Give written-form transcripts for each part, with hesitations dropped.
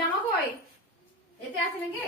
জামা কই? এতে আছে নাকি?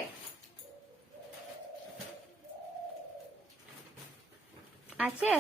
আছে।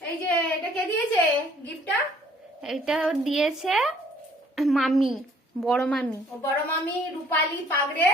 এই যে এটা কে দিয়েছে গিফটটা? এটা দিয়েছে মামি, বড় মামি। ও বড় মামি রূপালী পাগড়ে।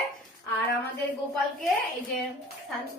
আর আমাদের গোপালকে এই যে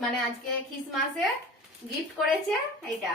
মানে আজকে ক্রিসমাসে গিফট করেছে এইটা।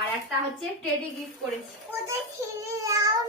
আর একটা হচ্ছে টেডি গিফট করেছে।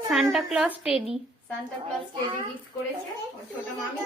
Santa Claus teddy. Santa Claus teddy gift করেছে ওর ছোট মামি,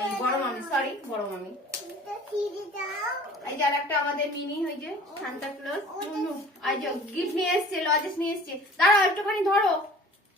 এই বড় মামি, সরি বড় মামি। এই যে আরেকটা আমাদের মিনি হই যে সান্টা ক্লজ। আর যে গিফট নিয়ে এসেছে, লজেস নিয়ে এসেছে। দাঁড়াও একটুখানি ধরো,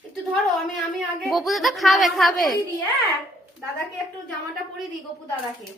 একটু ধরো। আমি আগে গপু দাদা খাবে খাবে। হ্যাঁ, দাদাকে একটু জামাটা পরিয়ে দিই, গপু দাদাকে।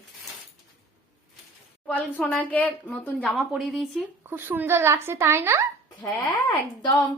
গোপাল সোনাকে নতুন জামা পরিয়ে দিয়েছি। খুব সুন্দর লাগছে তাই না? হ্যাঁ একদম।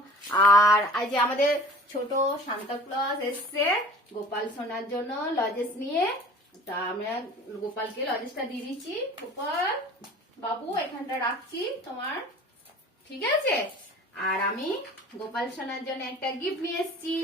আর আজ আমাদের ছোট সান্তা ক্লজ এসছে গোপাল সোনার জন্য লজেস নিয়ে। তা আমরা গোপালকে লজেসটা দিয়ে দিচ্ছি। গোপাল বাবু এখানটা রাখছি তোমার, ঠিক আছে? আর আমি গোপাল সোনার জন্য একটা গিফট নিয়ে এসেছি।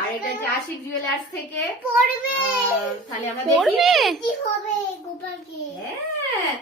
আর এটা হচ্ছে আশিক জুয়েলার্স থেকে। তাহলে আমরা দেখি কি হবে গোপালকে। হ্যাঁ,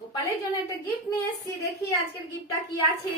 গোপালের জন্য একটা গিফট নিয়ে এসেছি। দেখি আজকের গিফটটা কি আছে।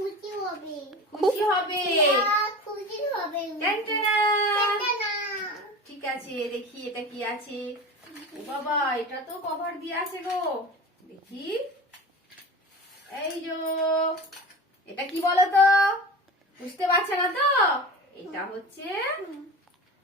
খুশি হবে। ঠিক আছে, দেখি এটা কি আছে। ও বাবা, এটা তো কভার দিয়ে আছে গো। দেখি, এই যে এটা কি বলো তো, বুঝতে পারছে না তো? এটা হচ্ছে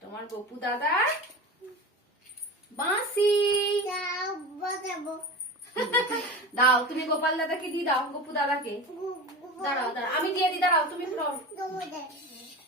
তোমার গপু দাদার বাঁশি। দাও তুমি গোপাল দাদাকে দিয়ে দাও, গপু দাদাকে। দাঁড়াও দাঁড়াও, আমি দিয়ে দিই, দাঁড়াও তুমি।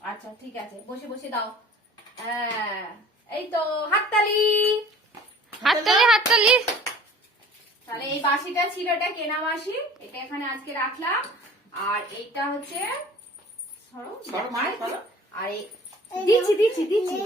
আচ্ছা ঠিক আছে, বসে বসে দাও। হ্যাঁ, এই তো হাততালি হাততালি হাততালি। তাহলে এই বাঁশিটা ছিল, এটা কেনা বাঁশি। এটা এখানে আজকে রাখলাম। আর এইটা হচ্ছে আর দিচ্ছি দিচ্ছি দিচ্ছি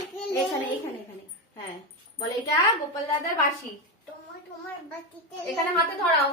এখানে এখানে এখানে। হ্যাঁ বলে এটা গোপাল দাদার বাঁশি। এখানে হাতে ধরাও।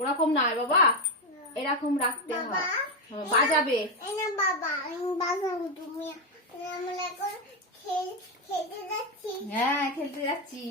ওরকম নয় বাবা, এরকম রাখতে হয়, বাজাবে। হ্যাঁ খেলতে যাচ্ছি।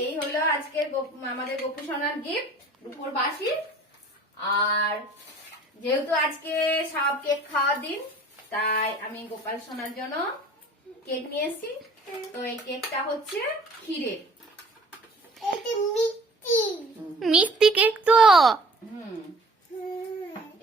এই হলো আজকে আমাদের গপু সোনার গিফট, রূপোর বাঁশি। আর যেহেতু আজকে সব কেক খাওয়ার দিন, তাই আমি গোপাল সোনার জন্য কেক নিয়ে এসেছি। তো এই কেকটা হচ্ছে ক্ষীরের, মিষ্টি কেক তো।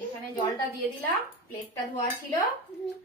এখানে জলটা দিয়ে দিলাম, প্লেটটা ধোয়া ছিল।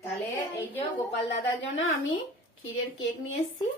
তাহলে এই যে গোপাল দাদার জন্য আমি ক্ষীরের কেক নিয়ে এসেছি।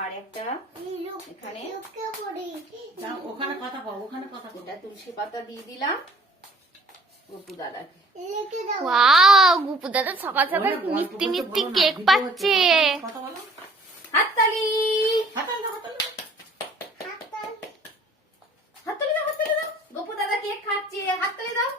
আর একটা এখানে ওখানে কথা বল, ওখানে কথা বল। ওটা তুলসী পাতা দিয়ে দিলাম গপু দাদাকে। ওয়াও, গপু দাদা সকাল সকাল মিষ্টি মিষ্টি কেক পাচ্ছে। হাততালি হাততালি হাততালি হাততালি দাও, হাততালি দাও। গপু দাদা কেক খাচ্ছে, হাততালি দাও।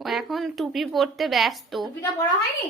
ও এখন টুপি পরতে ব্যস্ত। টুপিটা পরা হয়নি?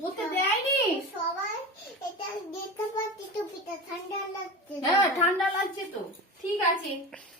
পরতে দেয়নি। হ্যাঁ ঠান্ডা লাগছে তো, ঠিক আছে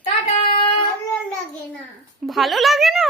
টাটা। ভালো লাগে না?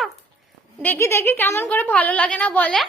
দেখি দেখি কেমন করে ভালো লাগে না বলে।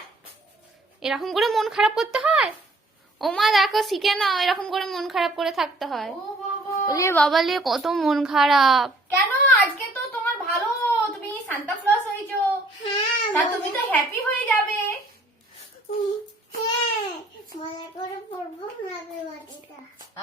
এরকম করে মন খারাপ করতে হয়? ও মা দেখো, শিখে নাও, এরকম করে মন খারাপ করে থাকতে হয়। ও বাবা, ওলে বাবা লে, কত মন খারাপ। কেন? আজকে তো তোমার ভালো, তুমি সান্তা ক্লজ হয়েছো। তা তুমি তো হ্যাপি হয়ে যাবে।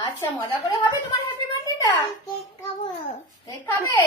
আচ্ছা মজা করে হবে তোমার হ্যাপি বার্থডেটা। কেক খাবে?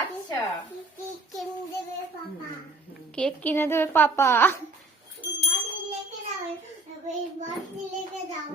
আচ্ছা কেক কিনে দেবে পাপা।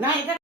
না এটা